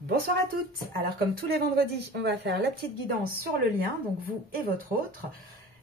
Bonsoir à toutes. Alors comme tous les vendredis, on va faire la petite guidance sur le lien, donc vous et votre autre.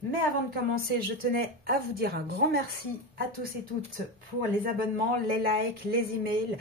Mais avant de commencer, je tenais à vous dire un grand merci à tous et toutes pour les abonnements, les likes, les emails,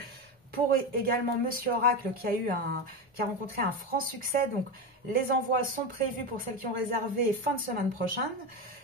pour également Monsieur Oracle qui a rencontré un franc succès. Donc les envois sont prévus pour celles qui ont réservé fin de semaine prochaine.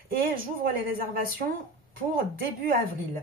Et j'ouvre les réservations pour début avril.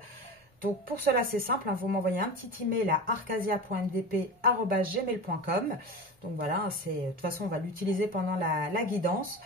Donc pour cela c'est simple, vous m'envoyez un petit email à arcasia.mdp@gmail.com. Donc voilà, de toute façon on va l'utiliser pendant la guidance.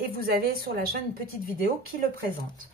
Et vous avez sur la chaîne une petite vidéo qui le présente.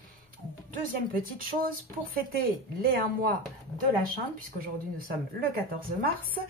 Deuxième petite chose, pour fêter les 1 mois de la chaîne, puisqu'aujourd'hui nous sommes le 14 mars,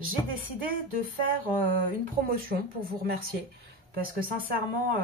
j'ai décidé de faire une promotion pour vous remercier. Parce que sincèrement,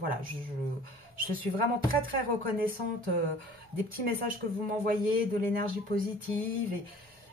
voilà, je suis vraiment très très reconnaissante des petits messages que vous m'envoyez, de l'énergie positive. Et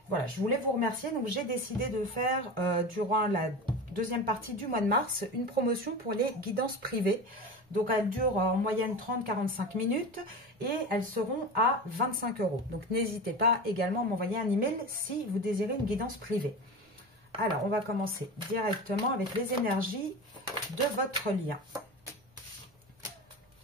voilà, je voulais vous remercier. Donc j'ai décidé de faire durant la deuxième partie du mois de mars une promotion pour les guidances privées. Donc elles durent en moyenne 30-45 minutes et elles seront à 25 €. Donc n'hésitez pas également à m'envoyer un email si vous désirez une guidance privée. Alors on va commencer directement avec les énergies de votre lien.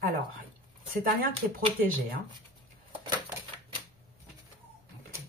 Alors, c'est un lien qui est protégé. Hein.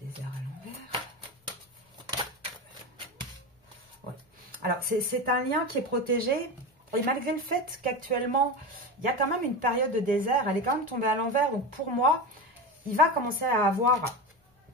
Des airs à l'envers. Ouais. Alors, c'est un lien qui est protégé. Et malgré le fait qu'actuellement, il y a quand même une période de désert, elle est quand même tombée à l'envers. Donc, pour moi, il va commencer à avoir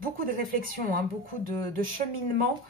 beaucoup de réflexions, hein, beaucoup de cheminement.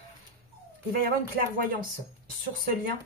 Il va y avoir une clairvoyance sur ce lien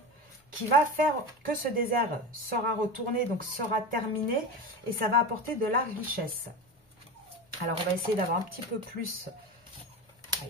qui va faire que ce désert sera retourné, donc sera terminé, et ça va apporter de la richesse. Alors, on va essayer d'avoir un petit peu plus.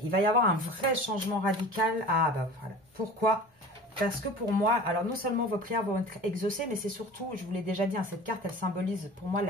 Il va y avoir un vrai changement radical. Ah, bah voilà. Pourquoi? Parce que pour moi, alors non seulement vos prières vont être exaucées, mais c'est surtout, je vous l'ai déjà dit, hein, cette carte, elle symbolise pour moi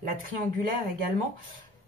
la triangulaire également.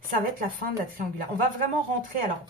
Ça va être la fin de la triangulaire. On va vraiment rentrer. Alors,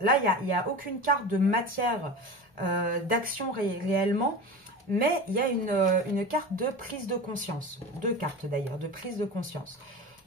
là, il n'y a aucune carte de matière, d'action réellement. Mais il y a une carte de prise de conscience. Deux cartes d'ailleurs, de prise de conscience.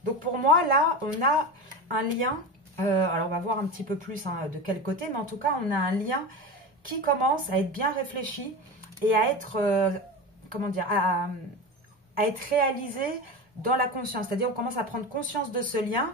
Donc pour moi, là, on a un lien. Alors on va voir un petit peu plus hein, de quel côté. Mais en tout cas, on a un lien qui commence à être bien réfléchi. Et à être, comment dire, à être réalisé dans la conscience. C'est-à-dire on commence à prendre conscience de ce lien.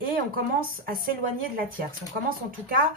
Et on commence à s'éloigner de la tierce. On commence en tout cas...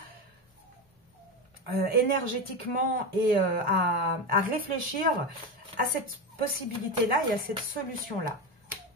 énergétiquement et à réfléchir à cette possibilité-là et à cette solution-là.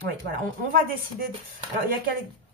Oui, voilà, on va décider. Alors,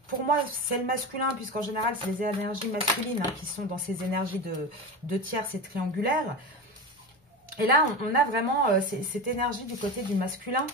pour moi, c'est le masculin, puisqu'en général, c'est les énergies masculines hein, qui sont dans ces énergies de tierce et triangulaire. Et là, on a vraiment cette énergie du côté du masculin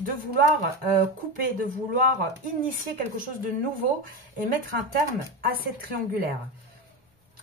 de vouloir couper, de vouloir initier quelque chose de nouveau et mettre un terme à cette triangulaire.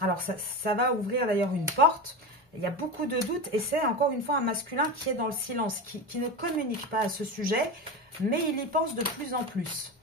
Alors, ça va ouvrir d'ailleurs une porte. Il y a beaucoup de doutes et c'est encore une fois un masculin qui est dans le silence, qui ne communique pas à ce sujet, mais il y pense de plus en plus.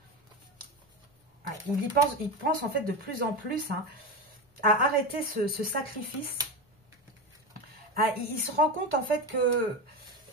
Il pense en fait de plus en plus hein, à arrêter ce sacrifice. Il se rend compte en fait que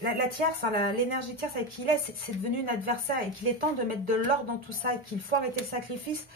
la tierce, hein, l'énergie tierce avec qui il est, c'est devenu une adversaire et qu'il est temps de mettre de l'ordre dans tout ça et qu'il faut arrêter le sacrifice,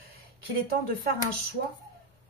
qu'il est temps de faire un choix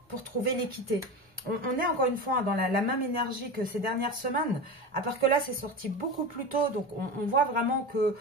pour trouver l'équité. On est encore une fois dans la même énergie que ces dernières semaines, à part que là, c'est sorti beaucoup plus tôt. Donc, on voit vraiment qu'il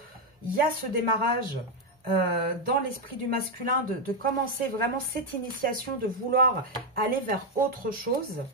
y a ce démarrage dans l'esprit du masculin de commencer vraiment cette initiation, de vouloir aller vers autre chose.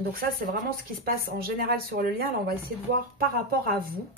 Donc ça, c'est vraiment ce qui se passe en général sur le lien. Là, on va essayer de voir par rapport à vous,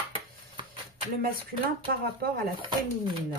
le masculin par rapport à la féminine.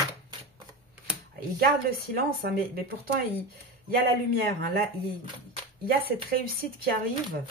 Il garde le silence, hein, mais pourtant, il y a la lumière. Hein. Là, il y a cette réussite qui arrive.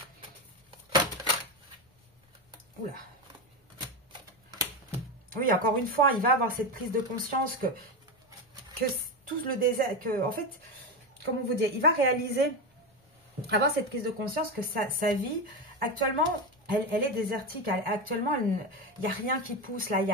Oula. Oui, encore une fois, il va avoir cette prise de conscience que tout le désert... En fait, comment vous dire, il va réaliser, avoir cette prise de conscience que sa vie, actuellement, elle est désertique. Actuellement, il n'y a rien qui pousse là. Il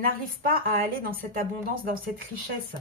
n'arrive pas à aller dans cette abondance, dans cette richesse.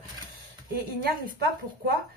Et il n'y arrive pas, pourquoi?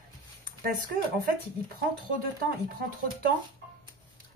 Parce que en fait, il prend trop de temps. Il prend trop de temps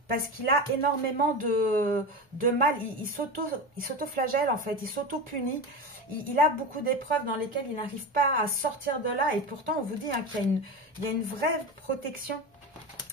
parce qu'il a énormément de mal. Il s'auto-flagelle, en fait. Il s'auto-punit. Il a beaucoup d'épreuves dans lesquelles il n'arrive pas à sortir de là. Et pourtant, on vous dit hein, qu'il y a une vraie protection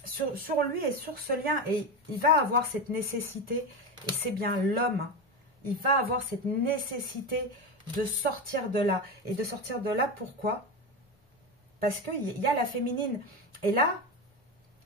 sur lui et sur ce lien. Et il va avoir cette nécessité, et c'est bien l'homme, hein. Il va avoir cette nécessité de sortir de là. Et de sortir de là, pourquoi? Parce qu'il y a la féminine. Et là,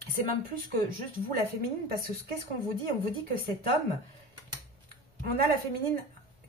c'est même plus que juste vous, la féminine, parce que qu'est-ce qu'on vous dit? On vous dit que cet homme, on a la féminine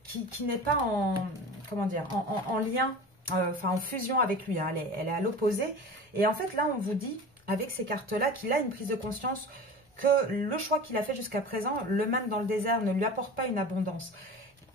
qui n'est pas en, comment dire, en lien, enfin en fusion avec lui, hein. Elle est à l'opposé. Et en fait, là, on vous dit, avec ces cartes-là, qu'il a une prise de conscience que le choix qu'il a fait jusqu'à présent, le même dans le désert, ne lui apporte pas une abondance.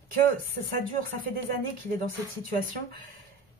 Que ça dure, ça fait des années qu'il est dans cette situation,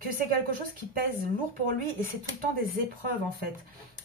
que c'est quelque chose qui pèse lourd pour lui et c'est tout le temps des épreuves en fait.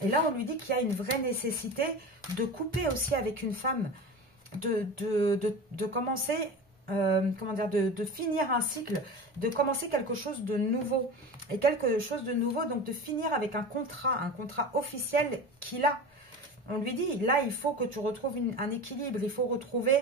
Et là, on lui dit qu'il y a une vraie nécessité de couper aussi avec une femme, de commencer, comment dire, de finir un cycle, de commencer quelque chose de nouveau. Et quelque chose de nouveau, donc de finir avec un contrat officiel qu'il a. On lui dit, là, il faut que tu retrouves un équilibre, il faut retrouver,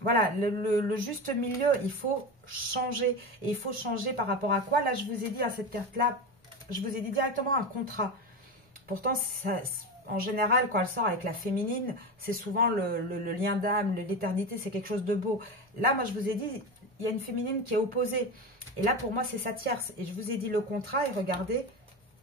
voilà, le juste milieu, il faut changer. Et il faut changer par rapport à quoi? Là, je vous ai dit à cette carte-là, je vous ai dit directement un contrat. Pourtant, ça, en général, quand elle sort avec la féminine, c'est souvent le lien d'âme, l'éternité, c'est quelque chose de beau. Là, moi, je vous ai dit, il y a une féminine qui est opposée. Et là, pour moi, c'est sa tierce. Et je vous ai dit le contrat, et regardez,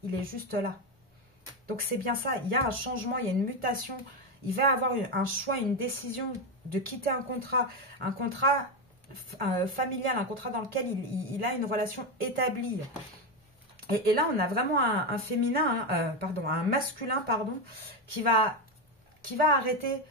il est juste là. Donc c'est bien ça, il y a un changement, il y a une mutation, il va avoir un choix, une décision de quitter un contrat familial, un contrat dans lequel il a une relation établie. Et là, on a vraiment un féminin, un masculin, qui va arrêter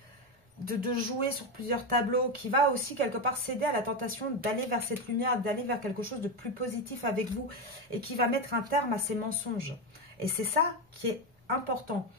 de jouer sur plusieurs tableaux, qui va aussi quelque part céder à la tentation d'aller vers cette lumière, d'aller vers quelque chose de plus positif avec vous, et qui va mettre un terme à ses mensonges. Et c'est ça qui est important.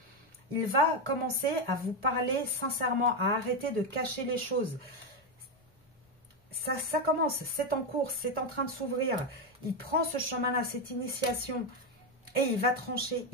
Il va commencer à vous parler sincèrement, à arrêter de cacher les choses. Ça commence, c'est en cours, c'est en train de s'ouvrir. Il prend ce chemin-là, cette initiation, et il va trancher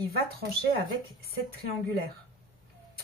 avec cette triangulaire.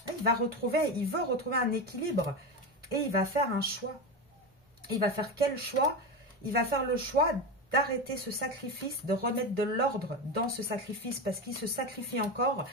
Et il veut retrouver un équilibre, et il va faire un choix. Il va faire quel choix? Il va faire le choix d'arrêter ce sacrifice, de remettre de l'ordre dans ce sacrifice, parce qu'il se sacrifie encore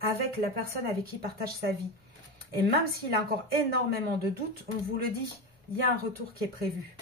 avec la personne avec qui il partage sa vie. Et même s'il a encore énormément de doutes, on vous le dit, il y a un retour qui est prévu.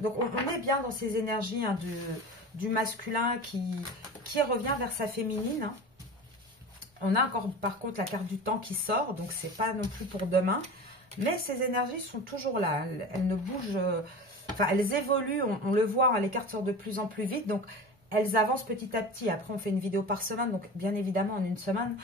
Donc on est bien dans ces énergies, hein, du masculin qui revient vers sa féminine, hein. On a encore par contre la carte du temps qui sort, donc c'est pas non plus pour demain. Mais ces énergies sont toujours là, elles ne bougent. Enfin, elles évoluent, on le voit, hein, les cartes sortent de plus en plus vite, donc elles avancent petit à petit. Après, on fait une vidéo par semaine, donc bien évidemment, en une semaine,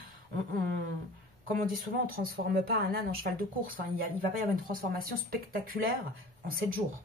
comme on dit souvent, on ne transforme pas un âne en cheval de course. Enfin, il ne va pas y avoir une transformation spectaculaire en 7 jours.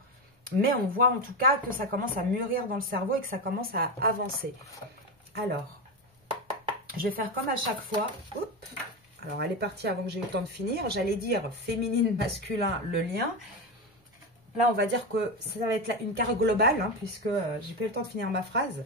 Mais on voit en tout cas que ça commence à mûrir dans le cerveau et que ça commence à avancer. Alors, je vais faire comme à chaque fois. Oups. Alors, elle est partie avant que j'ai eu le temps de finir. J'allais dire féminine, masculin, le lien. Là, on va dire que ça va être une carte globale, hein, puisque j'ai pas eu le temps de finir ma phrase.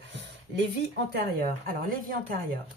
Les vies antérieures. Alors, les vies antérieures.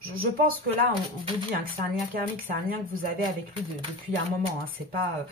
Je pense que là, on vous dit, hein, que c'est un lien karmique, c'est un lien que vous avez avec lui depuis un moment. Hein. C'est pas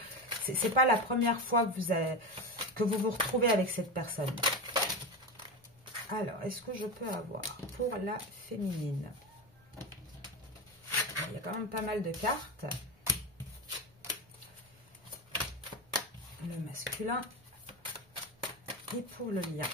la première fois que vous vous retrouvez avec cette personne. Alors, est-ce que je peux avoir pour la féminine? Il y a quand même pas mal de cartes. Le masculin et pour le lien.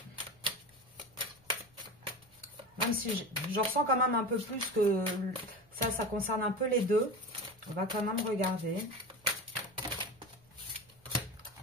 Même si je ressens quand même un peu plus que ça concerne un peu les deux. On va quand même regarder.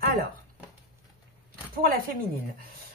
Alors, pour la féminine,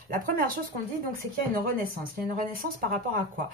la première chose qu'on dit, donc, c'est qu'il y a une renaissance. Il y a une renaissance par rapport à quoi?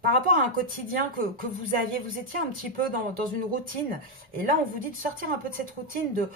Par rapport à un quotidien que vous aviez. Vous étiez un petit peu dans une routine. Et là, on vous dit de sortir un peu de cette routine, de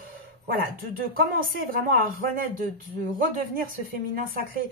commencer vraiment à renaître, de redevenir ce féminin sacré.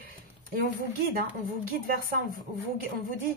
Et on vous guide, hein, on vous guide vers ça. On vous dit,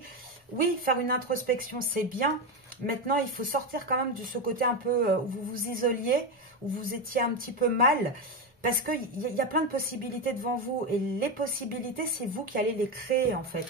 oui, faire une introspection, c'est bien. Maintenant, il faut sortir quand même de ce côté un peu où vous vous isoliez, où vous étiez un petit peu mal. Parce qu'il y a plein de possibilités devant vous. Et les possibilités, c'est vous qui allez les créer, en fait.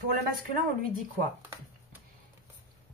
Pour le masculin, on lui dit quoi?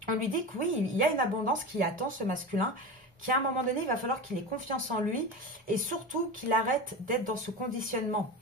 On lui dit que oui, il y a une abondance qui attend ce masculin, qu'à un moment donné, il va falloir qu'il ait confiance en lui et surtout qu'il arrête d'être dans ce conditionnement.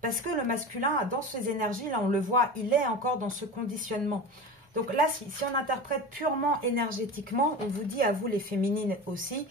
Parce que le masculin, dans ses énergies, là on le voit, il est encore dans ce conditionnement. Donc là, si on interprète purement énergétiquement, on vous dit à vous les féminines aussi,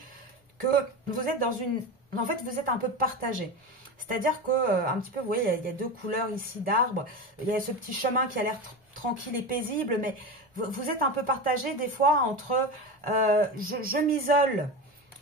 que vous êtes dans une... En fait, vous êtes un peu partagé. C'est-à-dire que, un petit peu, vous voyez, il y a deux couleurs ici d'arbres. Il y a ce petit chemin qui a l'air tranquille et paisible, mais vous êtes un peu partagé des fois entre je m'isole,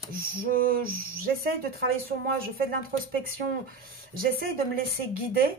j'essaye de travailler sur moi, je fais de l'introspection, j'essaye de me laisser guider,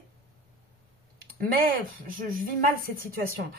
mais je vis mal cette situation.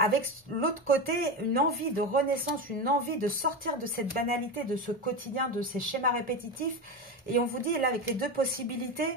Avec l'autre côté, une envie de renaissance, une envie de sortir de cette banalité, de ce quotidien, de ces schémas répétitifs. Et on vous dit, là, avec les deux possibilités,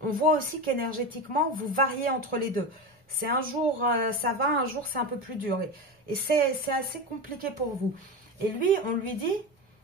on voit aussi qu'énergétiquement, vous variez entre les deux. C'est un jour, ça va, un jour, c'est un peu plus dur. Et c'est assez compliqué pour vous. Et lui, on lui dit,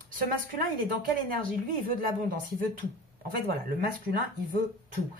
ce masculin, il est dans quelle énergie? Lui, il veut de l'abondance, il veut tout. En fait, voilà, le masculin, il veut tout.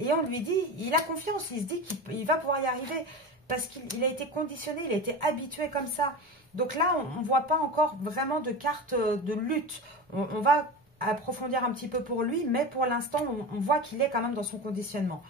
Et on lui dit, il a confiance, il se dit qu'il va pouvoir y arriver. Parce qu'il a été conditionné, il a été habitué comme ça. Donc là, on ne voit pas encore vraiment de carte de lutte. On va approfondir un petit peu pour lui, mais pour l'instant, on voit qu'il est quand même dans son conditionnement.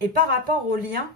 Et par rapport au lien,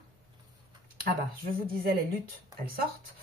ah bah, je vous disais, les luttes, elles sortent.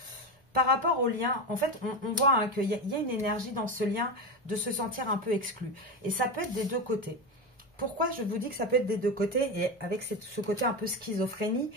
Par rapport au lien, en fait, on voit hein, qu'il y a une énergie dans ce lien de se sentir un peu exclu. Et ça peut être des deux côtés. Pourquoi je vous dis que ça peut être des deux côtés et avec ce côté un peu schizophrénie?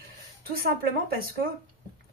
Tout simplement parce que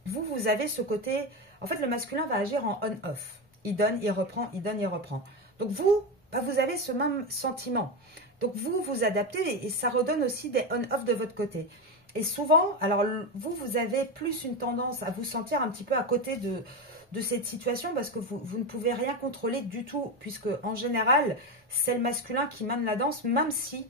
vous avez ce côté... En fait, le masculin va agir en on-off. Il donne, il reprend, il donne, il reprend. Donc vous, bah, vous avez ce même sentiment. Donc vous, vous adaptez et ça redonne aussi des on-off de votre côté. Et souvent, alors vous avez plus une tendance à vous sentir un petit peu à côté de cette situation parce que vous ne pouvez rien contrôler du tout. Puisque en général, c'est le masculin qui mène la danse, même si...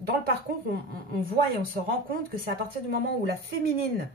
Dans le parcours, on voit et on se rend compte que c'est à partir du moment où la féminine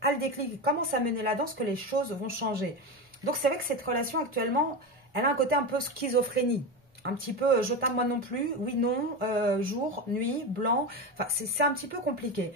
a le déclic, commence à mener la danse, que les choses vont changer. Donc c'est vrai que cette relation actuellement, elle a un côté un peu schizophrénie. Un petit peu je t'aime moi non plus, oui, non, jour, nuit, blanc. Enfin, c'est un petit peu compliqué.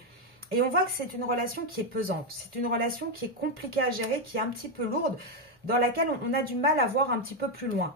Et on voit que c'est une relation qui est pesante. C'est une relation qui est compliquée à gérer, qui est un petit peu lourde, dans laquelle on a du mal à voir un petit peu plus loin.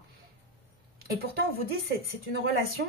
Et pourtant, on vous dit, c'est une relation...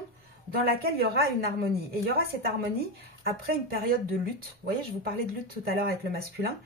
dans laquelle il y aura une harmonie. Et il y aura cette harmonie après une période de lutte. Vous voyez, je vous parlais de lutte tout à l'heure avec le masculin.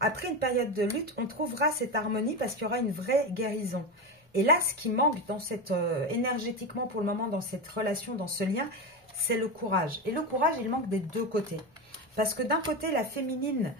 Après une période de lutte, on trouvera cette harmonie parce qu'il y aura une vraie guérison. Et là, ce qui manque dans cette, énergétiquement pour le moment, dans cette relation, dans ce lien, c'est le courage. Et le courage, il manque des deux côtés. Parce que d'un côté, la féminine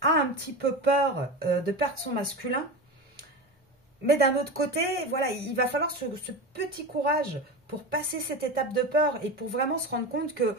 a un petit peu peur de perdre son masculin. Mais d'un autre côté, voilà, il va falloir ce petit courage pour passer cette étape de peur et pour vraiment se rendre compte que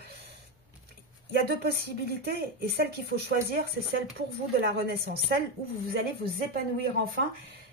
il y a deux possibilités et celle qu'il faut choisir, c'est celle pour vous de la renaissance, celle où vous allez vous épanouir enfin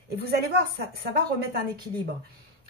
et vous allez voir, ça va remettre un équilibre.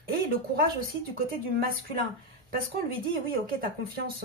Et le courage aussi du côté du masculin, parce qu'on lui dit, oui, ok, tu as confiance,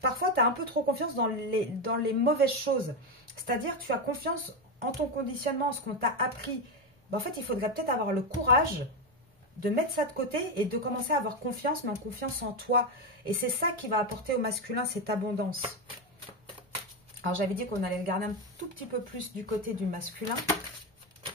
parfois tu as un peu trop confiance dans les mauvaises choses, c'est-à-dire tu as confiance en ton conditionnement, en ce qu'on t'a appris. Ben, en fait, il faudrait peut-être avoir le courage de mettre ça de côté et de commencer à avoir confiance, mais en confiance en toi. Et c'est ça qui va apporter au masculin cette abondance. Alors, j'avais dit qu'on allait le garder un tout petit peu plus du côté du masculin.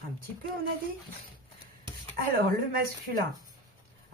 Un petit peu, on a dit. Alors, le masculin.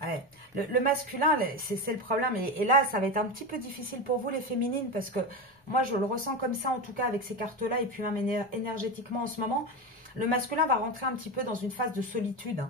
Ouais. Le masculin, c'est le problème. Et là, ça va être un petit peu difficile pour vous, les féminines, parce que moi, je le ressens comme ça, en tout cas, avec ces cartes-là, et puis même énergétiquement en ce moment. Le masculin va rentrer un petit peu dans une phase de solitude.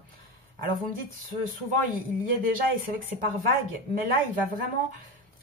Alors, vous me dites, souvent, il y est déjà, et c'est vrai que c'est par vague. Mais là, il va vraiment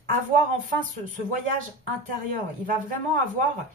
avoir enfin ce voyage intérieur. Il va vraiment avoir...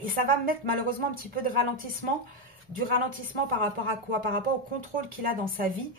Et ça va mettre malheureusement un petit peu de ralentissement. Du ralentissement par rapport à quoi? Par rapport au contrôle qu'il a dans sa vie.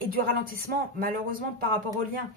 Et du ralentissement, malheureusement, par rapport au lien.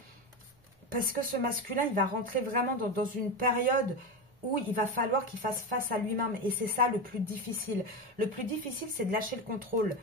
Parce que ce masculin, il va rentrer vraiment dans une période où il va falloir qu'il fasse face à lui-même. Et c'est ça le plus difficile. Le plus difficile, c'est de lâcher le contrôle.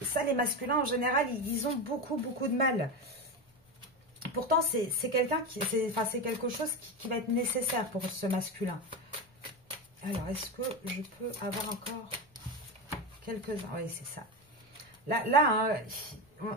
Ça, les masculins, en général, ils ont beaucoup, beaucoup de mal. Pourtant, c'est quelqu'un qui... c'est quelque chose qui va être nécessaire pour ce masculin. Alors, est-ce que je peux avoir encore quelques-uns? Oui, c'est ça. Là hein,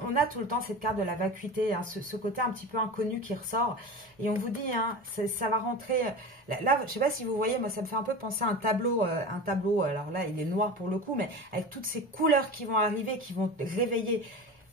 on a tout le temps cette carte de la vacuité, hein, ce côté un petit peu inconnu qui ressort. Et on vous dit, hein, ça va rentrer... Là, je ne sais pas si vous voyez, moi, ça me fait un peu penser à un tableau. Alors là, il est noir pour le coup, mais avec toutes ces couleurs qui vont arriver, qui vont réveiller.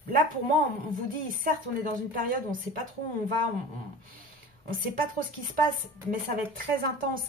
Là, pour moi, on vous dit, certes, on est dans une période où on ne sait pas trop où on va, on ne sait pas trop ce qui se passe, mais ça va être très intense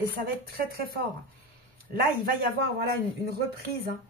et ça va être très, très fort. Là, il va y avoir voilà, une reprise hein,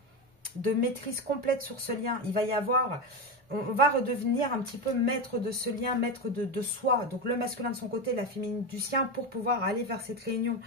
de maîtrise complète sur ce lien. Il va y avoir, on va redevenir un petit peu maître de ce lien, maître de soi. Donc le masculin de son côté, la féminine du sien, pour pouvoir aller vers cette réunion.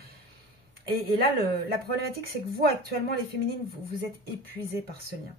Et là, la problématique, c'est que vous, actuellement, les féminines, vous êtes épuisés par ce lien.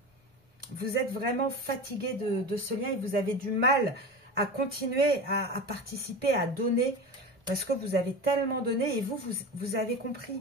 Vous êtes vraiment fatigués de ce lien et vous avez du mal à continuer à participer, à donner, parce que vous avez tellement donné et vous avez compris.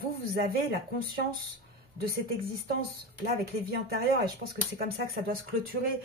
Vous avez la conscience de cette existence, là, avec les vies antérieures, et je pense que c'est comme ça que ça doit se clôturer.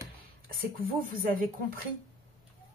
C'est que vous avez compris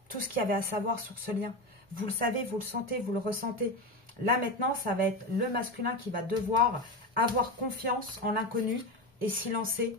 tout ce qu'il y avait à savoir sur ce lien. Vous le savez, vous le sentez, vous le ressentez. Là, maintenant, ça va être le masculin qui va devoir avoir confiance en l'inconnu et s'y lancer,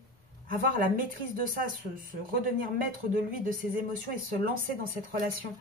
avoir la maîtrise de ça, se redevenir maître de lui, de ses émotions et se lancer dans cette relation.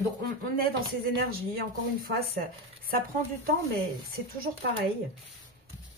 Donc, on est dans ces énergies. Encore une fois, ça prend du temps, mais c'est toujours pareil.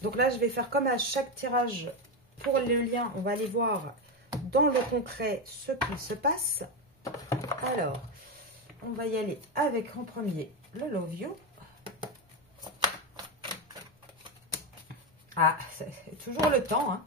Donc là, je vais faire comme à chaque tirage pour le lien. On va aller voir dans le concret ce qu'il se passe. Alors, on va y aller avec en premier le Love You. Ah, c'est toujours le temps. Hein.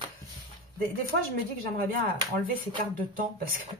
Des fois, je me dis que j'aimerais bien enlever ces cartes de temps parce que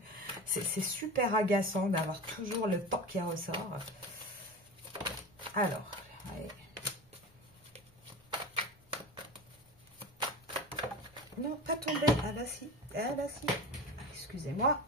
c'est super agaçant d'avoir toujours le temps qui ressort. Alors, allez. Non, pas tomber. Ah là, si. Ah là, si. Excusez-moi.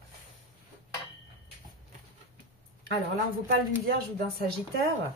Alors là, on vous parle d'une Vierge ou d'un Sagittaire.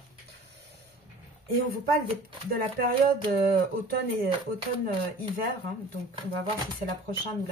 Et on vous parle de la période automne-hiver. Hein. Donc, on va voir si c'est la prochaine ou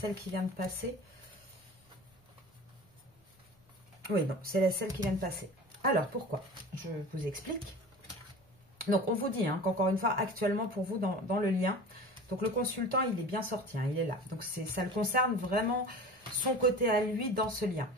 celle qui vient de passer. Oui, non, c'est celle qui vient de passer. Alors, pourquoi? Je vous explique. Donc, on vous dit hein, qu'encore une fois, actuellement, pour vous, dans le lien, donc le consultant, il est bien sorti, hein, il est là. Donc, ça le concerne vraiment son côté à lui dans ce lien.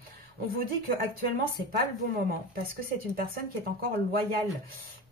On vous dit qu'actuellement, ce n'est pas le bon moment parce que c'est une personne qui est encore loyale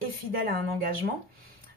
et fidèle à un engagement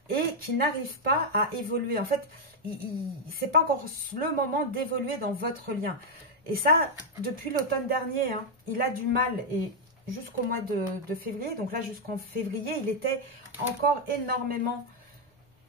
et qui n'arrive pas à évoluer. En fait, ce n'est pas encore le moment d'évoluer dans votre lien. Et ça, depuis l'automne dernier, hein, il a du mal et jusqu'au mois de février. Donc là, jusqu'en février, il était encore énormément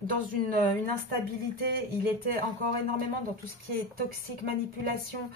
dans une instabilité. Il était encore énormément dans tout ce qui est toxique, manipulation.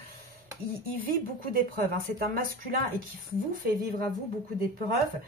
Il vit beaucoup d'épreuves. Hein. C'est un masculin et qui vous fait vivre à vous beaucoup d'épreuves.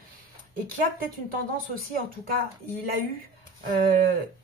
Et qui a peut-être une tendance aussi, en tout cas, il a eu,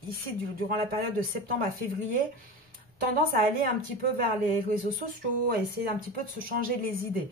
ici, durant la période de septembre à février, tendance à aller un petit peu vers les réseaux sociaux, à essayer un petit peu de se changer les idées.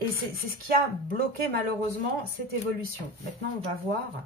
Et c'est ce qui a bloqué, malheureusement, cette évolution. Maintenant, on va voir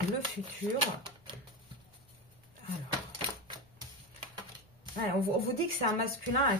le futur. Alors, on vous dit que c'est un masculin hein,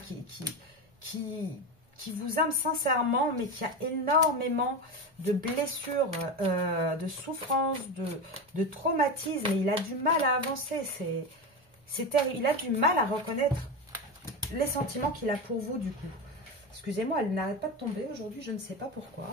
qui vous aime sincèrement, mais qui a énormément de blessures, de souffrances, de traumatismes. Et il a du mal à avancer. C'est terrible. Il a du mal à reconnaître les sentiments qu'il a pour vous, du coup. Excusez-moi, elle n'arrête pas de tomber aujourd'hui. Je ne sais pas pourquoi.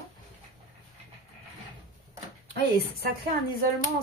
Oui, ça crée un isolement.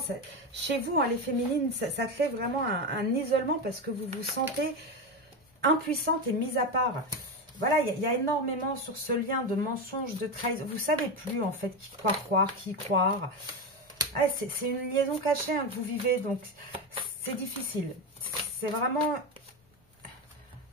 Chez vous, hein, les féminines, ça crée vraiment un isolement parce que vous vous sentez impuissante et mise à part. Voilà, il y a énormément sur ce lien de mensonges, de trahison. Vous ne savez plus, en fait, quoi croire, qui croire. Ah, c'est une liaison cachée hein, que vous vivez, donc c'est difficile. C'est vraiment...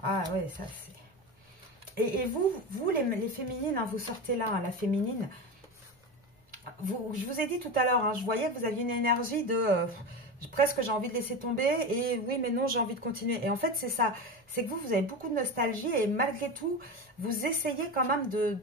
Ah, oui, ça, c'est... Et vous les féminines, hein, vous sortez là, hein, la féminine. Je vous ai dit tout à l'heure, hein, je voyais que vous aviez une énergie de... presque j'ai envie de laisser tomber et oui mais non j'ai envie de continuer et en fait c'est ça, c'est que vous avez beaucoup de nostalgie et malgré tout vous essayez quand même de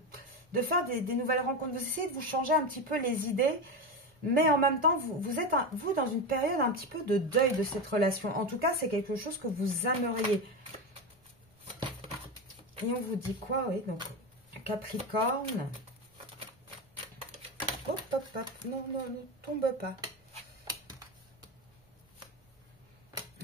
faire des nouvelles rencontres, vous essayez de vous changer un petit peu les idées mais en même temps vous êtes vous dans une période un petit peu de deuil de cette relation, en tout cas c'est quelque chose que vous aimeriez. Et on vous dit quoi? Oui, donc Capricorne, hop hop hop, non non ne tombe pas.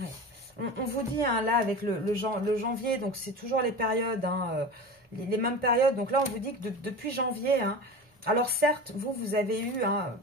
Ouais. On vous dit hein, là avec le janvier, donc c'est toujours les périodes, hein, les mêmes périodes. Donc là on vous dit que depuis janvier, hein, alors certes vous avez eu, hein,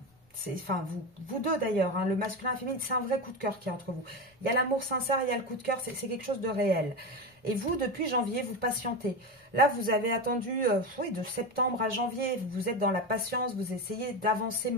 enfin vous deux d'ailleurs, hein, le masculin et le féminin, c'est un vrai coup de cœur qu'il y a entre vous. Il y a l'amour sincère, il y a le coup de cœur, c'est quelque chose de réel. Et vous depuis janvier vous patientez. Là vous avez attendu oui, de septembre à janvier, vous êtes dans la patience, vous essayez d'avancer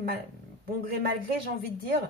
bon gré, mal gré, j'ai envie de dire.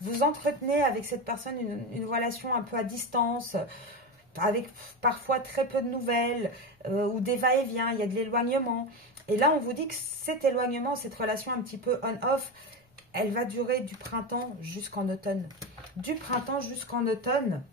Vous entretenez avec cette personne une relation un peu à distance, avec parfois très peu de nouvelles, ou des va-et-vient, il y a de l'éloignement. Et là, on vous dit que cet éloignement, cette relation un petit peu on-off, elle va durer du printemps jusqu'en automne. Du printemps jusqu'en automne,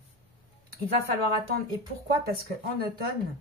il va falloir attendre. Et pourquoi? Parce qu'en automne,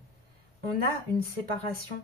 on a une séparation,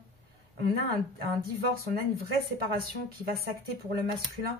on a un divorce, on a une vraie séparation qui va s'acter pour le masculin.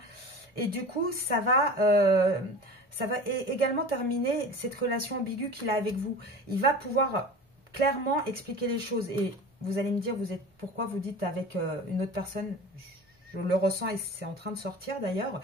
Et du coup, ça va également terminer cette relation ambiguë qu'il a avec vous. Il va pouvoir clairement expliquer les choses. Et vous allez me dire, pourquoi vous dites avec une autre personne, je le ressens et c'est en train de sortir d'ailleurs.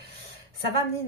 Ça va amener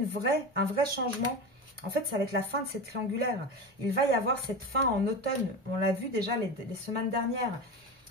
un vrai changement. En fait, ça va être la fin de cette triangulaire. Il va y avoir cette fin en automne. On l'a vu déjà les semaines dernières.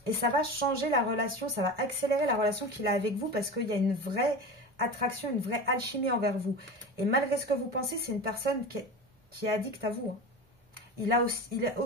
Et ça va changer la relation, ça va accélérer la relation qu'il a avec vous parce qu'il y a une vraie attraction, une vraie alchimie envers vous. Et malgré ce que vous pensez, c'est une personne qui est addicte à vous.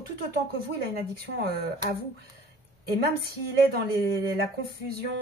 Tout autant que vous, il a une addiction à vous. Et même s'il est dans la confusion,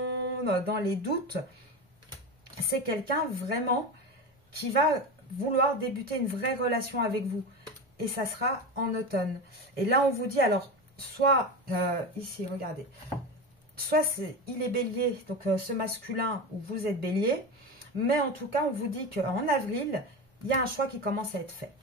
dans les doutes, c'est quelqu'un vraiment qui va vouloir débuter une vraie relation avec vous. Et ça sera en automne. Et là, on vous dit, alors, soit, ici, regardez, soit il est bélier, donc ce masculin, ou vous êtes bélier, mais en tout cas, on vous dit qu'en avril, il y a un choix qui commence à être fait.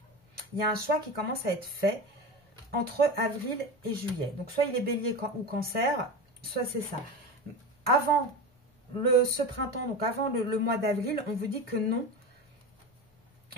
Il y a un choix qui commence à être fait entre avril et juillet. Donc, soit il est bélier ou cancer, soit c'est ça. Avant ce printemps, donc avant le mois d'avril, on vous dit que non,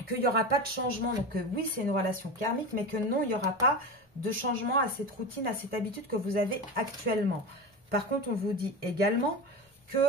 qu'il n'y aura pas de changement. Donc, oui, c'est une relation karmique, mais que non, il n'y aura pas de changement à cette routine, à cette habitude que vous avez actuellement. Par contre, on vous dit également que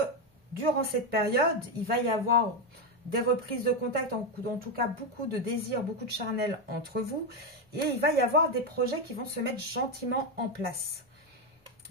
durant cette période, il va y avoir des reprises de contact, en tout cas beaucoup de désirs, beaucoup de charnel entre vous. Et il va y avoir des projets qui vont se mettre gentiment en place.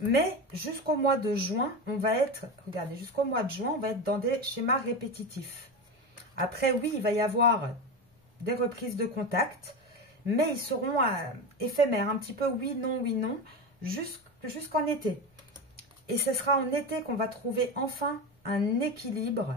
Mais jusqu'au mois de juin, on va être, regardez, jusqu'au mois de juin, on va être dans des schémas répétitifs. Après, oui, il va y avoir des reprises de contact, mais ils seront éphémères, un petit peu oui, non, jusqu'en été. Et ce sera en été qu'on va trouver enfin un équilibre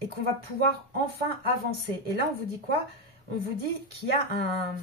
et qu'on va pouvoir enfin avancer. Et là, on vous dit quoi? On vous dit qu'il y a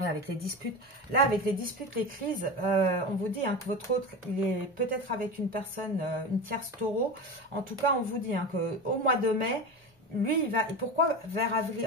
avec les disputes, là, avec les disputes, les crises, on vous dit que votre autre, il est peut-être avec une personne, une tierce taureau. En tout cas, on vous dit qu'au mois de mai, lui, il va... Pourquoi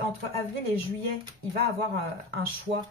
entre avril et juillet, il va avoir un choix?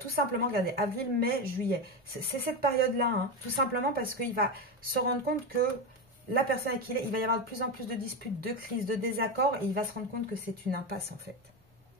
Tout simplement, regardez, avril, mai, juillet. C'est cette période-là, tout simplement parce qu'il va se rendre compte que la personne avec qui il va y avoir de plus en plus de disputes, de crises, de désaccords, et il va se rendre compte que c'est une impasse, en fait.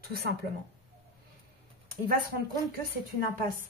Tout simplement. Il va se rendre compte que c'est une impasse.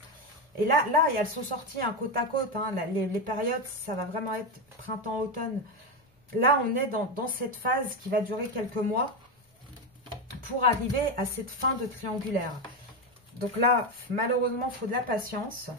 Et là, elles sont sorties côte à côte. Les périodes, ça va vraiment être printemps-automne. Là, on est dans cette phase qui va durer quelques mois pour arriver à cette fin de triangulaire. Donc là, malheureusement, il faut de la patience.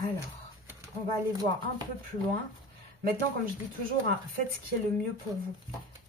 Alors, on va aller voir un peu plus loin. Maintenant, comme je dis toujours, faites ce qui est le mieux pour vous.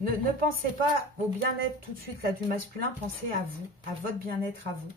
Ne pensez pas au bien-être tout de suite là, du masculin, pensez à vous, à votre bien-être à vous.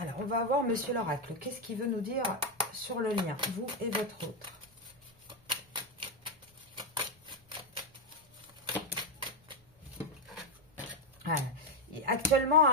Alors, on va voir Monsieur l'Oracle. Qu'est-ce qu'il veut nous dire sur le lien, vous et votre autre? Voilà. Actuellement,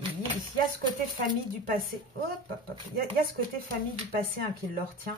il y a ce côté famille du passé. Il y a ce côté famille du passé qui le retient.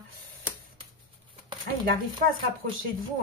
Il n'arrive pas à se rapprocher de vous.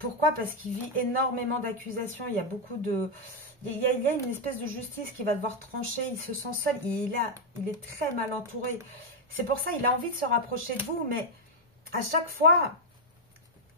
Pourquoi? Parce qu'il vit énormément d'accusations. Il y a beaucoup de... Il y a une espèce de justice qui va devoir trancher. Il se sent seul. Il est très mal entouré. C'est pour ça qu'il a envie de se rapprocher de vous. Mais à chaque fois,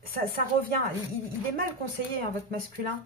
ça revient. Il est mal conseillé, votre masculin.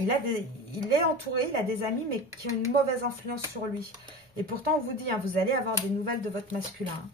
Il est entouré, il a des amis, mais qui ont une mauvaise influence sur lui. Et pourtant, on vous dit, vous allez avoir des nouvelles de votre masculin.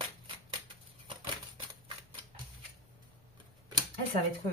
Ça va être...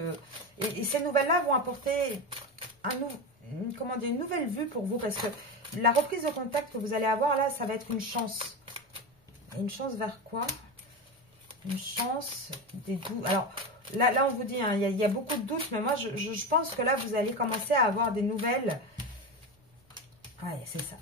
Et ces nouvelles-là vont apporter une nouvelle vue pour vous. Parce que la reprise de contact que vous allez avoir, là, ça va être une chance. Une chance vers quoi? Une chance, des doutes. Alors... Là, on vous dit, il y a beaucoup de doutes, mais moi, je pense que là, vous allez commencer à avoir des nouvelles. C'est ça.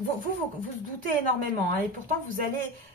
Vous doutez énormément, et pourtant,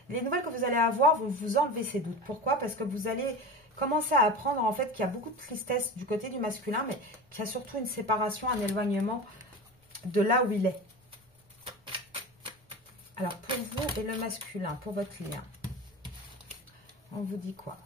les nouvelles que vous allez avoir vont vous enlever ces doutes. Pourquoi? Parce que vous allez commencez à apprendre en fait qu'il y a beaucoup de tristesse du côté du masculin, mais qu'il y a surtout une séparation, un éloignement de là où il est. Alors, pour vous et le masculin, pour votre lien, on vous dit quoi?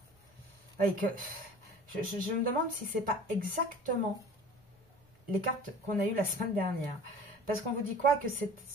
Oui, que je me demande si c'est pas exactement les cartes qu'on a eues la semaine dernière. Parce qu'on vous dit quoi? Que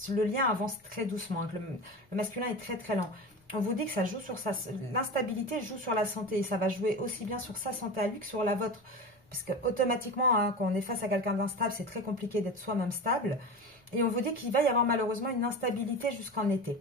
le lien avance très doucement, que le masculin est très très lent. On vous dit que ça joue sur l'instabilité joue sur la santé. Et ça va jouer aussi bien sur sa santé à lui que sur la vôtre. Parce que automatiquement, hein, quand on est face à quelqu'un d'instable, c'est très compliqué d'être soi-même stable. Et on vous dit qu'il va y avoir malheureusement une instabilité jusqu'en été.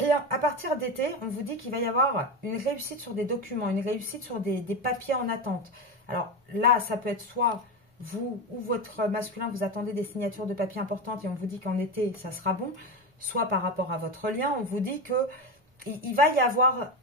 Et à partir d'été, on vous dit qu'il va y avoir une réussite sur des documents, une réussite sur des papiers en attente. Alors là, ça peut être soit vous ou votre masculin, vous attendez des signatures de papiers importantes et on vous dit qu'en été, ça sera bon. Soit par rapport à votre lien, on vous dit qu'il va y avoir,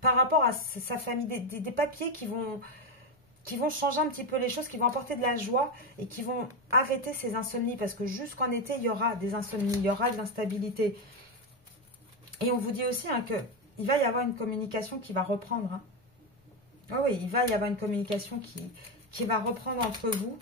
par rapport à sa famille, des papiers qui vont changer un petit peu les choses, qui vont apporter de la joie et qui vont arrêter ces insomnies. Parce que jusqu'en été, il y aura des insomnies, il y aura de l'instabilité. Et on vous dit aussi hein, qu'il va y avoir une communication qui va reprendre. Hein. Oh oui, il va y avoir une communication qui va reprendre entre vous.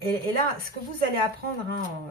Et là, ce que vous allez apprendre, hein,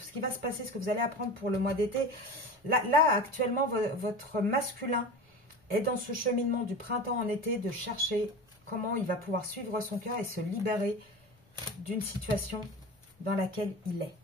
ce qui va se passer, ce que vous allez apprendre pour le mois d'été, là actuellement, votre masculin est dans ce cheminement du printemps en été de chercher comment il va pouvoir suivre son cœur et se libérer d'une situation dans laquelle il est.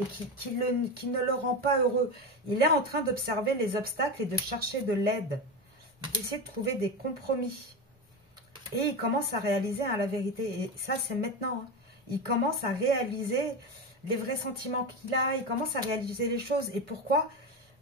Et qui ne le rend pas heureux. Il est en train d'observer les obstacles et de chercher de l'aide, d'essayer de trouver des compromis. Et il commence à réaliser hein, la vérité. Et ça, c'est maintenant. Hein. Il commence à réaliser les vrais sentiments qu'il a. Il commence à réaliser les choses. Et pourquoi?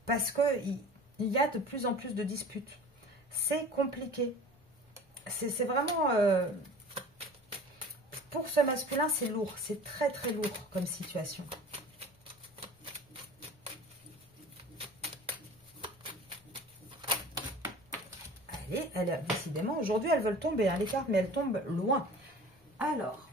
Parce qu'il y a de plus en plus de disputes. C'est compliqué. C'est vraiment... pour ce masculin, c'est lourd. C'est très, très lourd comme situation. Allez, décidément, aujourd'hui, elles veulent tomber, hein, les cartes, mais elles tombent loin. Alors,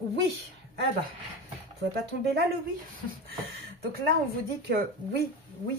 oui. Ah bah, vous ne pouvez pas tomber là, le oui. Donc là, on vous dit que oui,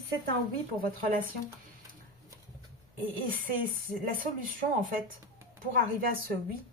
c'est un oui pour votre relation. Et c'est la solution, en fait, pour arriver à ce oui,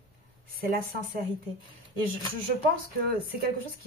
c'est la sincérité. Et je pense que c'est quelque chose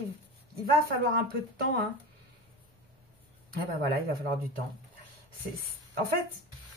il va falloir un peu de temps. Hein. Et ben voilà, il va falloir du temps. En fait...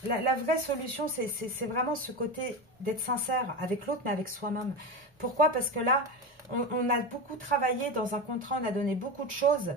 La vraie solution, c'est vraiment ce côté d'être sincère avec l'autre, mais avec soi-même. Pourquoi? Parce que là, on a beaucoup travaillé dans un contrat, on a donné beaucoup de choses.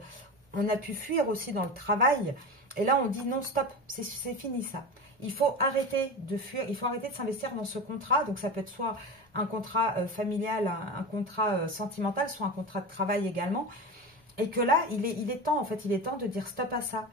On a pu fuir aussi dans le travail. Et là, on dit non, stop, c'est fini ça. Il faut arrêter de fuir, il faut arrêter de s'investir dans ce contrat. Donc, ça peut être soit un contrat familial, un contrat sentimental, soit un contrat de travail également. Et que là, il est temps, en fait, il est temps de dire stop à ça.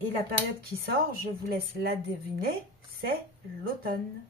Et la période qui sort, je vous laisse la deviner, c'est l'automne.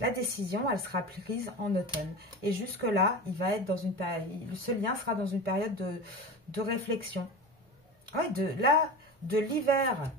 La décision, elle sera prise en automne. Et jusque-là, il va être dans une période, ce lien sera dans une période de réflexion. Oui, de l'hiver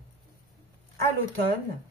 à l'automne,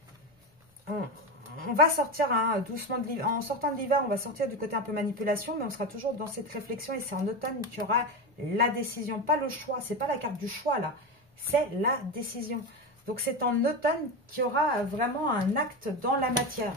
on va sortir hein, doucement de l'hiver. En sortant de l'hiver, on va sortir du côté un peu manipulation, mais on sera toujours dans cette réflexion. Et c'est en automne qu'il y aura la décision, pas le choix. C'est pas la carte du choix, là. C'est la décision. Donc, c'est en automne qu'il y aura vraiment un acte dans la matière.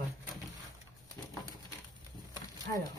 Alors,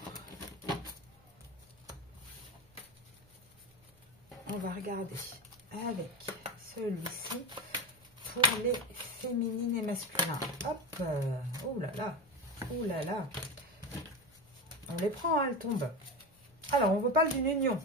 on va regarder avec celui-ci pour les féminines et masculins. Hop, oh là là, oh là là. On les prend, hein, elles tombent. Alors, on vous parle d'une union.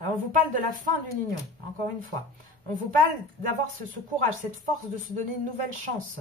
Alors, on vous parle de la fin d'une union, encore une fois. On vous parle d'avoir ce courage, cette force de se donner une nouvelle chance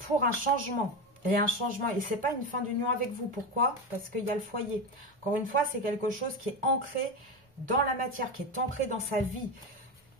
pour un changement. Et un changement, et ce n'est pas une fin d'union avec vous. Pourquoi? Parce qu'il y a le foyer. Encore une fois, c'est quelque chose qui est ancré dans la matière, qui est ancré dans sa vie.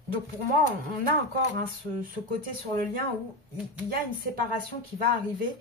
Donc, pour moi, on a encore hein, ce côté sur le lien où il y a une séparation qui va arriver.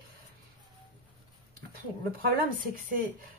Le problème, c'est que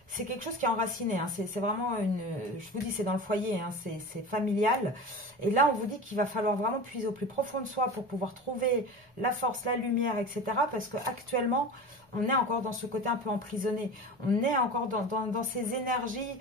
c'est quelque chose qui est enraciné. Hein. C'est vraiment je vous dis, c'est dans le foyer, hein. C'est familial. Et là, on vous dit qu'il va falloir vraiment puiser au plus profond de soi pour pouvoir trouver la force, la lumière, etc. Parce qu'actuellement, on est encore dans ce côté un peu emprisonné. On est encore dans ces énergies,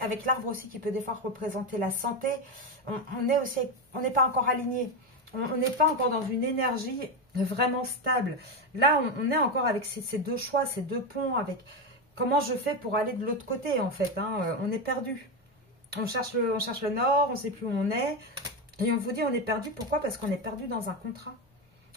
avec l'arbre aussi qui peut des fois représenter la santé. On n'est pas encore aligné. On n'est pas encore dans une énergie vraiment stable. Là, on est encore avec ces deux choix, ces deux ponts, avec comment je fais pour aller de l'autre côté, en fait. Hein. On est perdu. On cherche le nord, on ne sait plus où on est. Et on vous dit on est perdu. Pourquoi? Parce qu'on est perdu dans un contrat.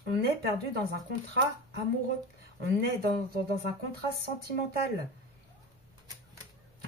On est perdu dans un contrat amoureux. On est dans un contrat sentimental.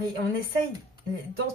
Et on essaye,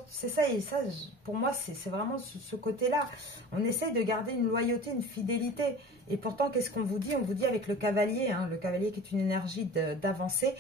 c'est ça, et ça, pour moi, c'est vraiment ce côté-là. On essaye de garder une loyauté, une fidélité. Et pourtant, qu'est-ce qu'on vous dit? On vous dit avec le cavalier, hein, le cavalier qui est une énergie d'avancée,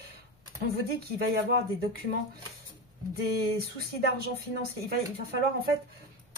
on vous dit qu'il va y avoir des documents, des soucis d'argent financier. Il va falloir, en fait,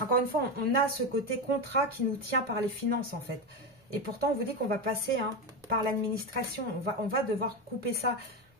encore une fois, on a ce côté contrat qui nous tient par les finances, en fait. Et pourtant, on vous dit qu'on va passer par l'administration. On va devoir couper ça.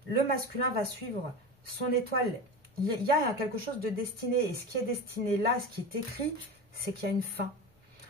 Le masculin va suivre son étoile. Il y a quelque chose de destiné. Et ce qui est destiné là, ce qui est écrit, c'est qu'il y a une fin.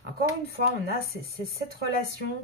Encore une fois, on a cette relation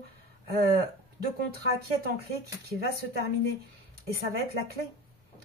de contrat qui est ancrée, qui va se terminer. Et ça va être la clé.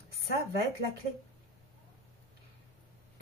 Ça va être la clé.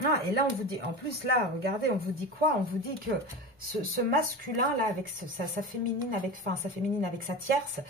Ah, et là, on vous dit, en plus, là, regardez, on vous dit quoi? On vous dit que ce masculin-là, avec sa féminine, avec sa tierce,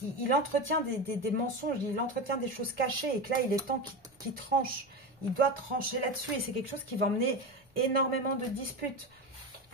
il entretient des mensonges, il entretient des choses cachées, et que là, il est temps qu'il tranche. Il doit trancher là-dessus, et c'est quelque chose qui va emmener énormément de disputes.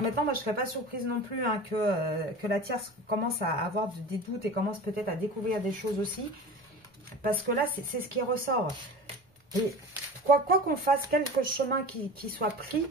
Maintenant, moi, je ne serais pas surprise non plus que la tierce commence à avoir des doutes et commence peut-être à découvrir des choses aussi, parce que là, c'est ce qui ressort. Et quoi qu'on fasse, quelque chemin qui soit pris,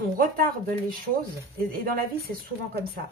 on retarde les choses. Et dans la vie, c'est souvent comme ça.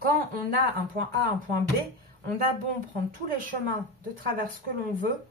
Quand on a un point A, un point B, on a bon prendre tous les chemins de travers que l'on veut.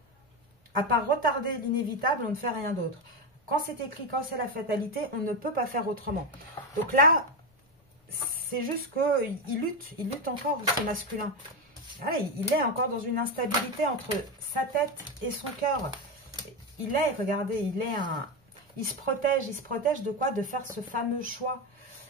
À part retarder l'inévitable, on ne fait rien d'autre. Quand c'est écrit, quand c'est la fatalité, on ne peut pas faire autrement. Donc là, c'est juste qu'il lutte encore, ce masculin. Voilà, il est encore dans une instabilité entre sa tête et son cœur. Regardez, il se protège de quoi? De faire ce fameux choix.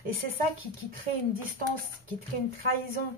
Et c'est ça qui crée une distance, qui crée une trahison.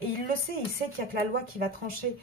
Et il le sait, il sait qu'il n'y a que la loi qui va trancher.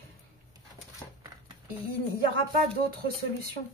Il n'y aura pas d'autre solution.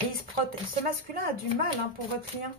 Et il se protège. Ce masculin a du mal pour votre lien.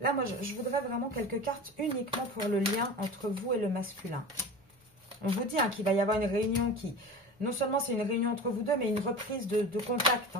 Là, moi, je voudrais vraiment quelques cartes uniquement pour le lien entre vous et le masculin. On vous dit qu'il va y avoir une réunion qui... Non seulement c'est une réunion entre vous deux, mais une reprise de contact.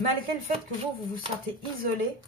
Malgré le fait que vous vous sentez isolé.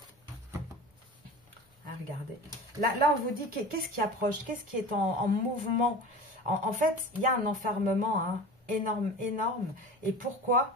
Regardez. Là, on vous dit qu'est-ce qui approche, qu'est-ce qui est en mouvement. En fait, il y a un enfermement énorme. Et pourquoi?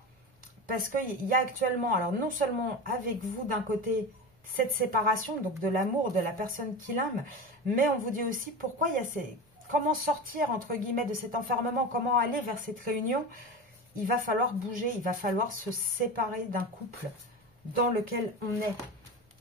Parce qu'il y a actuellement, alors non seulement avec vous d'un côté, cette séparation, donc de l'amour, de la personne qui l'aime, mais on vous dit aussi pourquoi il y a comment sortir, entre guillemets, de cet enfermement, comment aller vers cette réunion. Il va falloir bouger, il va falloir se séparer d'un couple dans lequel on est.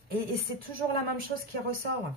Et c'est toujours la même chose qui ressort.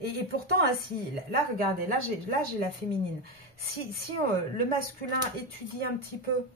Et pourtant, là, regardez, là j'ai la féminine. Si le masculin étudie un petit peu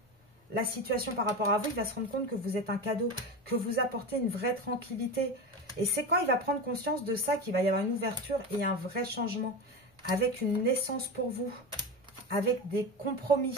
la situation par rapport à vous, il va se rendre compte que vous êtes un cadeau, que vous apportez une vraie tranquillité. Et c'est quand il va prendre conscience de ça qu'il va y avoir une ouverture et un vrai changement, avec une naissance pour vous, avec des compromis.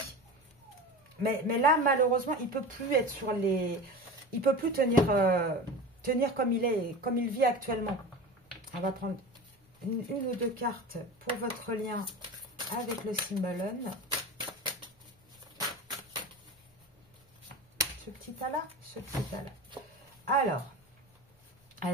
Mais là, malheureusement, il ne peut plus être sur les... Il ne peut plus tenir comme il est, comme il vit actuellement. On va prendre une ou deux cartes pour votre lien avec le Symbolon. Ce petit tas-là, Alors,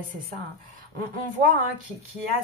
c'est ça. On voit qu'il y a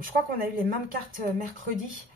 je crois qu'on a eu les mêmes cartes mercredi.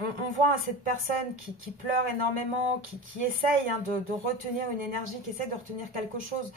On voit cette personne qui pleure énormément, qui essaye de retenir une énergie, qui essaye de retenir quelque chose.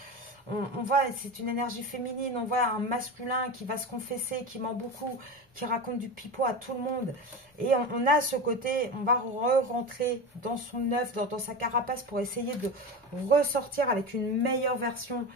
On voit, c'est une énergie féminine, on voit un masculin qui va se confesser, qui ment beaucoup, qui raconte du pipeau à tout le monde. Et on a ce côté, on va rentrer dans son œuf, dans sa carapace pour essayer de ressortir avec une meilleure version.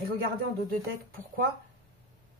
Et regardez en dos de deck, pourquoi?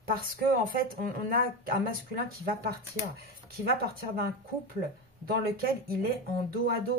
Parce que en fait, on a un masculin qui va partir d'un couple dans lequel il est en dos à dos.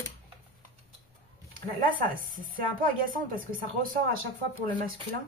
Là, c'est un peu agaçant parce que ça ressort à chaque fois pour le masculin.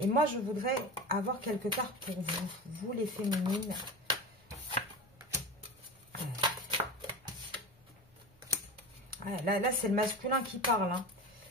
Et moi, je voudrais avoir quelques cartes pour vous les féminines. Là c'est le masculin qui parle.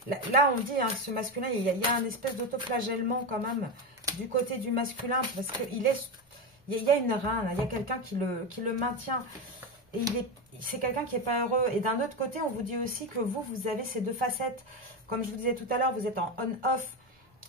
Là, on dit, ce masculin, il y a un espèce d'autoflagellement quand même du côté du masculin, parce qu'il est... Il y a une reine, il y a quelqu'un qui le maintient. Et c'est quelqu'un qui n'est pas heureux. Et d'un autre côté, on vous dit aussi que vous avez ces deux facettes. Comme je vous disais tout à l'heure, vous êtes en on-off.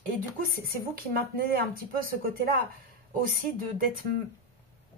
Et du coup, c'est vous qui maintenez un petit peu ce côté-là aussi d'être...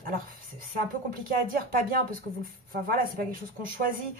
Alors, c'est un peu compliqué à dire, pas bien, parce que vous... Enfin, voilà, c'est pas quelque chose qu'on choisit.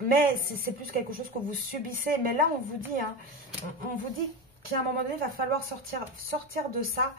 Mais c'est plus quelque chose que vous subissez. Mais là, on vous dit, hein, on vous dit qu'à un moment donné, il va falloir sortir de ça,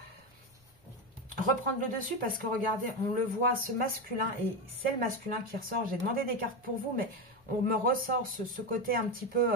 reprendre le dessus, parce que regardez, on le voit, ce masculin, et c'est le masculin qui ressort. J'ai demandé des cartes pour vous, mais on me ressort ce côté un petit peu...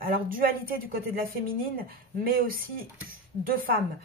alors, dualité du côté de la féminine, mais aussi de femmes.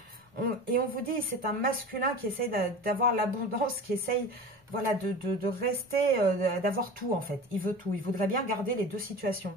Et on vous dit, c'est un masculin qui essaye d'avoir l'abondance, qui essaye... Voilà, de rester, d'avoir tout en fait. Il veut tout. Il voudrait bien garder les deux situations.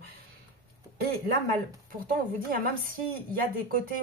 Et là, pourtant, on vous dit, hein, même s'il y a des côtés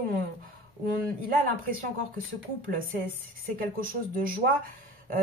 où il a l'impression encore que ce couple, c'est quelque chose de joie,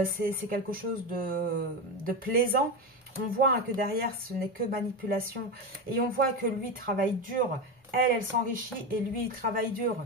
c'est quelque chose de plaisant. On voit hein, que derrière, ce n'est que manipulation. Et on voit que lui travaille dur. Elle s'enrichit et lui, il travaille dur.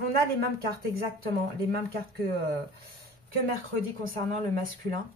On a les mêmes cartes, exactement. Les mêmes cartes que mercredi concernant le masculin.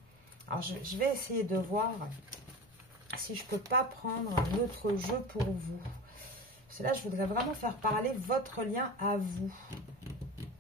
Alors, je vais essayer de voir si je peux pas prendre un autre jeu pour vous. Parce que là, je voudrais vraiment faire parler votre lien à vous.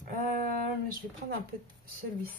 Je vais prendre un peu celui-ci.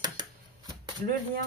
Le lien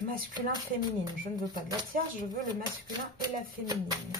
masculin-féminine. Je ne veux pas de la tierce, je veux le masculin et la féminine.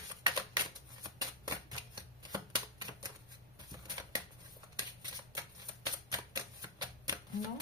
Non?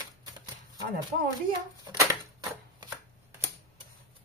Ah, on n'a pas envie, hein.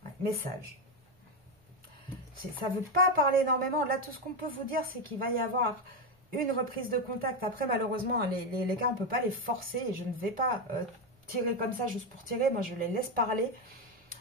Ouais, message. Ça ne veut pas parler énormément. Là, tout ce qu'on peut vous dire, c'est qu'il va y avoir une reprise de contact. Après, malheureusement, les cas, on ne peut pas les forcer. Et je ne vais pas tirer comme ça juste pour tirer. Moi, je les laisse parler.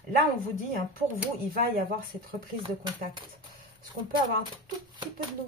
Là, on vous dit, hein, pour vous, il va y avoir cette reprise de contact. Est-ce qu'on peut avoir un tout petit peu de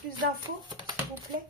plus d'infos, s'il vous plaît?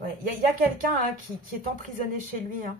Ouais, il y a quelqu'un hein, qui est emprisonné chez lui. Hein.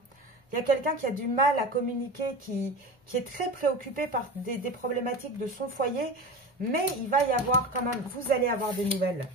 Il y a quelqu'un qui a du mal à communiquer, qui est très préoccupé par des problématiques de son foyer. Mais il va y avoir quand même, vous allez avoir des nouvelles.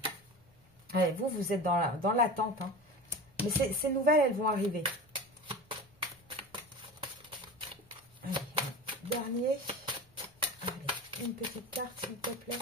Ouais, vous êtes dans l'attente. Hein. Mais ces nouvelles, elles vont arriver. Allez, dernier. Allez, une petite carte, s'il te plaît.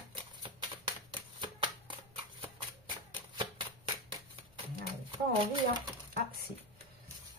Pas envie, hein. Ah, si.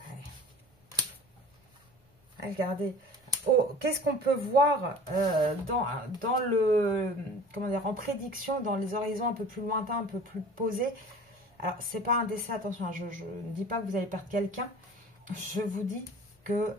Allez. Regardez. Oh, qu'est-ce qu'on peut voir dans le... Comment dire, en prédiction, dans les horizons un peu plus lointains, un peu plus posés. Alors, c'est pas un décès, attention, hein, je ne dis pas que vous allez perdre quelqu'un. Je vous dis que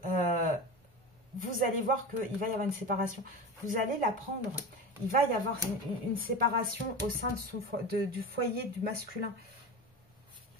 vous allez voir qu'il va y avoir une séparation. Vous allez l'apprendre. Il va y avoir une séparation au sein du foyer du masculin.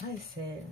Ouais, c'est...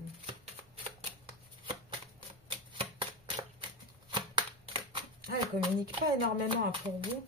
Ah, elle ne communique pas énormément hein, pour vous.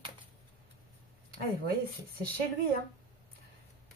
Allez, vous voyez, c'est chez lui. Hein.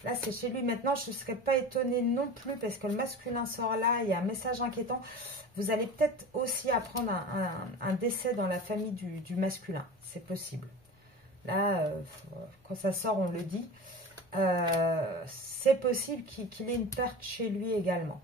Là, c'est chez lui. Maintenant, je ne serais pas étonnée non plus parce que le masculin sort là. Il y a un message inquiétant. Vous allez peut-être aussi apprendre un décès dans la famille du masculin. C'est possible. Là, quand ça sort, on le dit. C'est possible qu'il ait une perte chez lui également.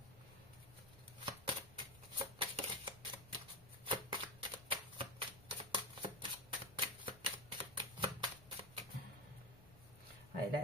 Ouais, là,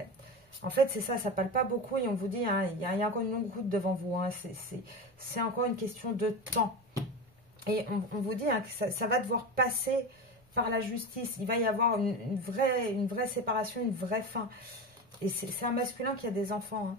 en fait, c'est ça parle pas beaucoup et on vous dit, hein, il y a encore une longue route devant vous. Hein, c'est encore une question de temps. Et on vous dit hein, que ça va devoir passer par la justice. Il va y avoir une vraie séparation, une vraie fin. Et c'est un masculin qui a des enfants. Hein.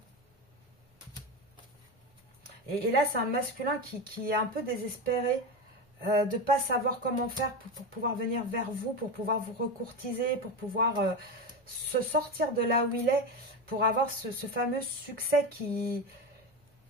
Et là, c'est un masculin qui est un peu désespéré de ne pas savoir comment faire pour pouvoir venir vers vous, pour pouvoir vous recourtiser, pour pouvoir se sortir de là où il est, pour avoir ce fameux succès qui...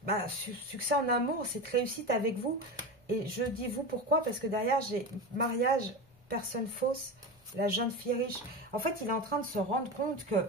Bah, succès en amour, cette réussite avec vous. Et je dis vous, pourquoi? Parce que derrière, j'ai mariage, personne fausse, la jeune fille riche. En fait, il est en train de se rendre compte que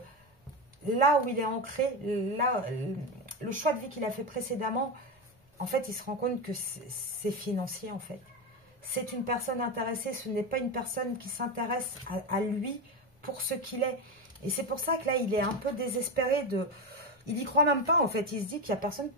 là où il est ancré, là, le choix de vie qu'il a fait précédemment, en fait, il se rend compte que c'est financier, en fait. C'est une personne intéressée, ce n'est pas une personne qui s'intéresse à lui pour ce qu'il est. Et c'est pour ça que là, il est un peu désespéré il y croit même pas, en fait. Il se dit qu'il y a personne...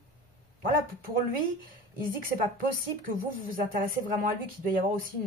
Voilà, pour lui, il se dit que c'est pas possible que vous vous intéressez vraiment à lui, qu'il doit y avoir aussi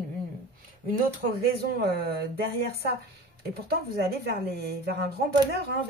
une autre raison derrière ça. Et pourtant, vous allez vers un grand bonheur hein,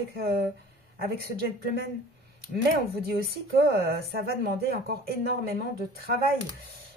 avec ce gentleman. Mais on vous dit aussi que ça va demander encore énormément de travail.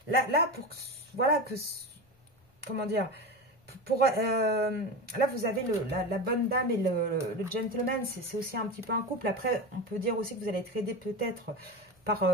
Là pour... Voilà, que... Comment dire, là, vous avez la bonne dame et le gentleman. C'est aussi un petit peu un couple. Après, on peut dire aussi que vous allez être aidé peut-être par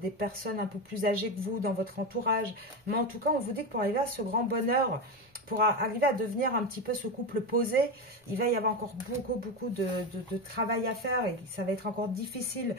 des personnes un peu plus âgées que vous dans votre entourage. Mais en tout cas, on vous dit que pour arriver à ce grand bonheur, pour arriver à devenir un petit peu ce couple posé, il va y avoir encore beaucoup de travail à faire et ça va être encore difficile.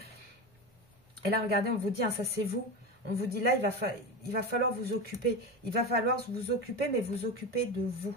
Et là, regardez, on vous dit, hein, ça c'est vous. On vous dit là, il va falloir vous occuper. Il va falloir vous occuper, mais vous occuper de vous.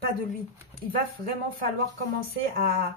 Pas de lui. Il va vraiment falloir commencer à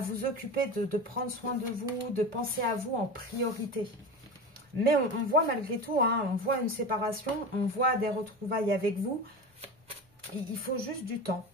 vous occuper, de prendre soin de vous, de penser à vous en priorité. Mais on voit malgré tout, hein, on voit une séparation, on voit des retrouvailles avec vous. Il faut juste du temps.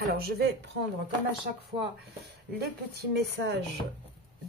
Alors, je vais prendre, comme à chaque fois, les petits messages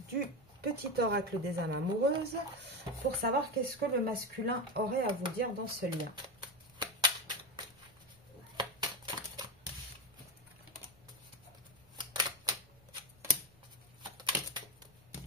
du petit oracle des âmes amoureuses pour savoir qu'est-ce que le masculin aurait à vous dire dans ce lien.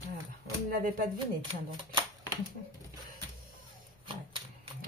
Voilà. On ne l'avait pas deviné, tiens donc. Ouais.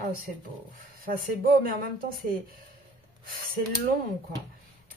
Oh, c'est beau. Enfin, c'est beau, mais en même temps, c'est long, quoi.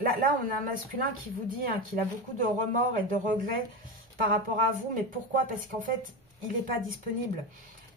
Là, on a un masculin qui vous dit hein, qu'il a beaucoup de remords et de regrets par rapport à vous. Mais pourquoi? Parce qu'en fait, il n'est pas disponible.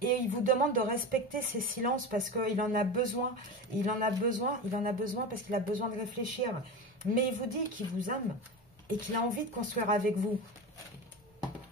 Et il vous demande de respecter ses silences parce qu'il en a besoin. Il en a besoin parce qu'il a besoin de réfléchir. Mais il vous dit qu'il vous aime et qu'il a envie de construire avec vous.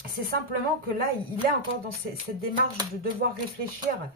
C'est simplement que là, il est encore dans cette démarche de devoir réfléchir.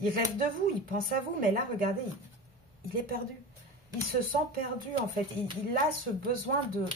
Il rêve de vous, il pense à vous. Mais là, regardez, il est perdu. Il se sent perdu, en fait. Il a ce besoin de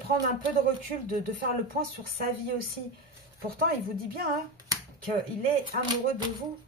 prendre un peu de recul, de faire le point sur sa vie aussi. Pourtant, il vous dit bien hein, qu'il est amoureux de vous.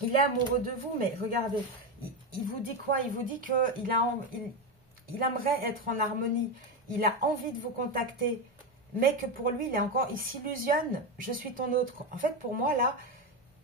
Il est amoureux de vous, mais regardez, il vous dit quoi? Il vous dit qu'il il aimerait être en harmonie. Il a envie de vous contacter, mais que pour lui, il s'illusionne. Je suis ton autre. En fait, pour moi, là,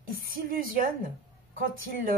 il s'illusionne quand il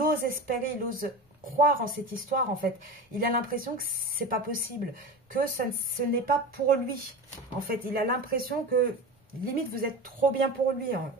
ose espérer, il ose croire en cette histoire, en fait. Il a l'impression que c'est pas possible, que ce n'est pas pour lui. En fait, il a l'impression que, limite, vous êtes trop bien pour lui. Hein.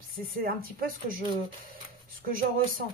C'est un petit peu ce que je ressens.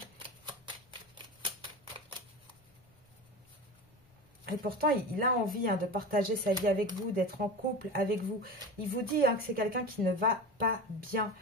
Et pourtant, il a envie hein, de partager sa vie avec vous, d'être en couple avec vous. Il vous dit hein, que c'est quelqu'un qui ne va pas bien,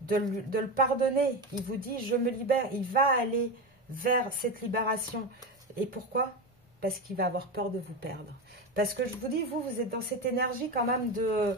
de le pardonner. Il vous dit, je me libère. Il va aller vers cette libération. Et pourquoi? Parce qu'il va avoir peur de vous perdre. Parce que je vous dis, vous êtes dans cette énergie quand même de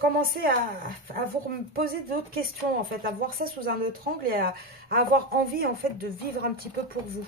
commencer à vous poser d'autres questions, en fait, à voir ça sous un autre angle et à avoir envie, en fait, de vivre un petit peu pour vous.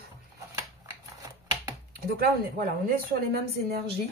Donc là, on est sur les mêmes énergies.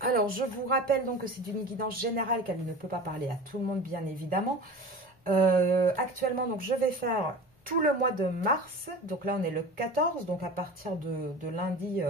Alors, je vous rappelle donc que c'est une guidance générale, qu'elle ne peut pas parler à tout le monde, bien évidemment. Actuellement, donc, je vais faire tout le mois de mars. Donc là, on est le 14, donc à partir de lundi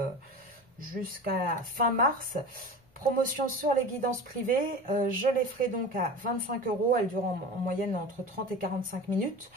jusqu'à fin mars. Promotion sur les guidances privées. Je les ferai donc à 25 €. Elles durent en moyenne entre 30 et 45 minutes.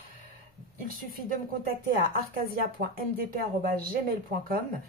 Il suffit de me contacter à arcasia.mdp@gmail.com.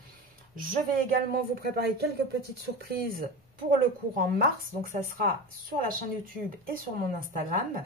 Je vais également vous préparer quelques petites surprises pour le cours en mars. Donc, ça sera sur la chaîne YouTube et sur mon Instagram.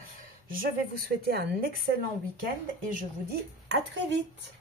Je vais vous souhaiter un excellent week-end et je vous dis à très vite.